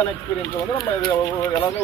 On experience வந்து நம்ம இது எல்லாமே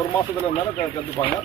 ஒரு மாதத்துல இருந்தாலும் கற்றுப்பாங்க.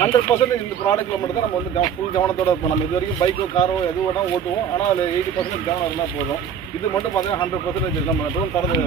100% இந்த ப்ராடக்ட்டில் மட்டும் தான் நம்ம வந்து ஃபுல் கவனத்தோடு இருப்போம். நம்ம இது வரைக்கும் பைக்கோ காரோ எது வேணால் ஓட்டுவோம். ஆனால் அதில் 80% கவனம் இருந்தால் போதும். இது மட்டும் பார்த்தீங்கன்னா 100% நம்ம ட்ரோன் தரது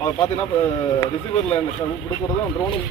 அவர் பார்த்தீங்கன்னா ரிசீவரில் கொடுக்குறதும் ட்ரோனும்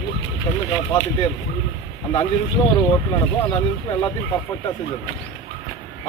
கண்ணு பார்த்துக்கிட்டே இருக்கும். அந்த 5 நிமிஷம் ஒரு ஒர்க்கில் நடக்கும். அந்த 5 நிமிஷம் எல்லாத்தையும் பர்ஃபெக்டாக செஞ்சிருக்கும்.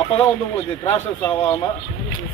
அப்போ தான் வந்து உங்களுக்கு கிராஷஸ் ஆகாமல்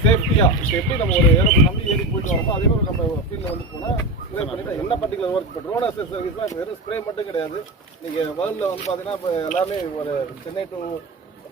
சேஃப்டியாக இப்போ எப்படி நம்ம ஒரு நம்பி ஏறி போயிட்டு வரோமோ அதே மாதிரி நம்ம ஃபீல்டில் வந்து போனால் ஸ்ப்ரே பண்ணிவிட்டு என்ன பர்டிகுலர் ஒர்க் இப்போ ட்ரோன் அசிஸ்ட் சர்வீஸ்லாம் வெறும் ஸ்ப்ரே மட்டும் கிடையாது. நீங்கள் வேர்ல்டில் வந்து பார்த்தீங்கன்னா இப்போ எல்லாமே ஒரு சென்னை டு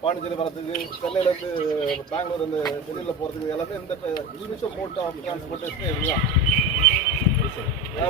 பாண்டிச்சேரி வரதுக்கு, சென்னையிலேருந்து பெங்களூர்லேருந்து டெல்லியில் போகிறதுக்கு எல்லாமே இந்த இனிஷியல் மோட் ஆஃப் டிரான்ஸ்போர்ட்டேஷன் இதுதான்.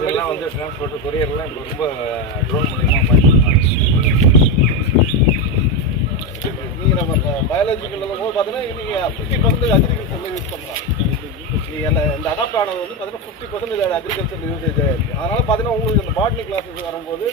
இதெல்லாம் வந்து டிரான்ஸ்போர்ட் கொரியர்லாம் இப்போ ரொம்ப ட்ரோன் மூலியமாக பண்ணிருக்காங்க. நீங்கள் நம்ம பயாலஜிக்கல் போது பார்த்தீங்கன்னா நீங்கள் 50% அக்ரிகல்ச்சரில் யூஸ் பண்ணலாம். நீங்கள் இந்த அடாப்ட் ஆனது வந்து பார்த்தீங்கன்னா 50% அக்ரிகல்ச்சர் யூசேஜ் ஆகிருக்கு. அதனால் பார்த்தீங்கன்னா உங்களுக்கு இந்த பாட்னி கிளாஸஸ் வரும்போது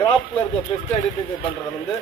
கிராப்பில் இருக்க பெஸ்ட் ஐடென்டிஃபை பண்ணுறது வந்து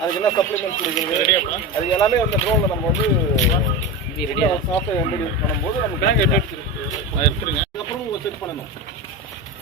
அதுக்கு என்ன சப்ளிமெண்ட்ஸ் கொடுக்குறது அது எல்லாமே அந்த ட்ரோனில் நம்ம வந்து சாஃப்ட்வேர் இன்ட்ரடியூஸ் பண்ணும்போது நம்ம அதுக்கப்புறம் உங்களை செக் பண்ணணும்.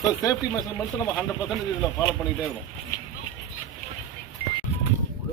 ஸோ சேஃப்டி மெஷர்மெண்ட்ஸ் நம்ம 100% இதில் ஃபாலோ பண்ணிகிட்டே இருக்கணும்.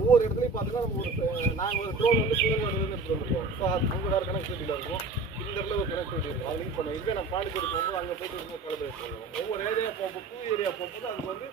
ஒவ்வொரு இடத்துலையும் பார்த்தீங்கன்னா நம்ம நாங்கள் ஒரு ட்ரோன் வந்து புதுநகர்லேருந்து எடுத்துகிட்டு வந்துருக்கோம். ஸோ அது உங்கள் வேறு கனெக்டிவிட்டியில் இருக்கும். இந்த இடத்துல ஒரு கனெக்டிவிட்டி இருக்கும். அது லிங்க் பண்ணுவோம். இதே நம்ம பாண்டிச்சேரி போகும்போது அங்கே போய்ட்டு இருக்கும் காலிபிரேட் பண்ணுவோம். ஒவ்வொரு ஏரியா போகும்போது புது ஏரியா போகும்போது அதுக்கு வந்து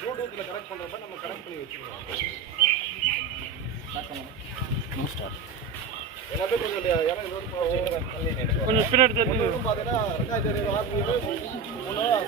ப்ளூடூத்தில் கனெக்ட் பண்ணுற மாதிரி நம்ம கனெக்ட் பண்ணி வச்சுக்கணும். எல்லாமே கொஞ்சம் ஏன்னா இது கொஞ்சம் ஸ்பீட் எடுத்து பார்த்தீங்கன்னா 2006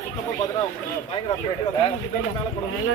சுத்தமாக பார்த்தீங்கன்னா பயங்கர அப்டேட் மேலே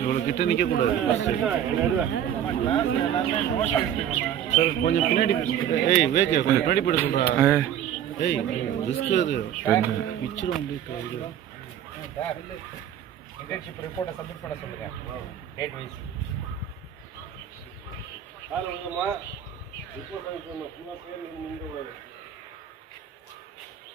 இவ்வளோ கிட்ட நிற்கக்கூடாது சார். கொஞ்சம் பின்னாடி வேக்க கொஞ்சம் பின்னாடி போய்ட்டு சொல்கிறா. ஏய் ரிஸ்க் அது மிச்சிடும் அப்படியே. இன்டர்ன்ஷிப் ரிப்போர்ட்டை சப்மிட் பண்ண சொல்லுங்கள் டேட் வைஸ்.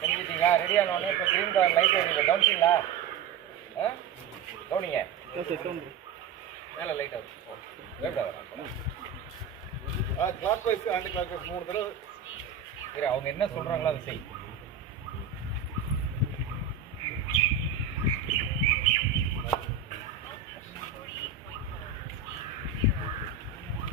தெரிஞ்சுட்டீங்களா? ரெடி ஆனோடனே இப்போ க்ரீன் கலர் லைட் வருது கவனிச்சிங்களா? கவனிங்க மேலே லைட் ஆகுது. வேப்டா வரேன் clockwise anticlockwise 3 தடவை சரி அவங்க என்ன சொல்கிறாங்களோ அதை செய்.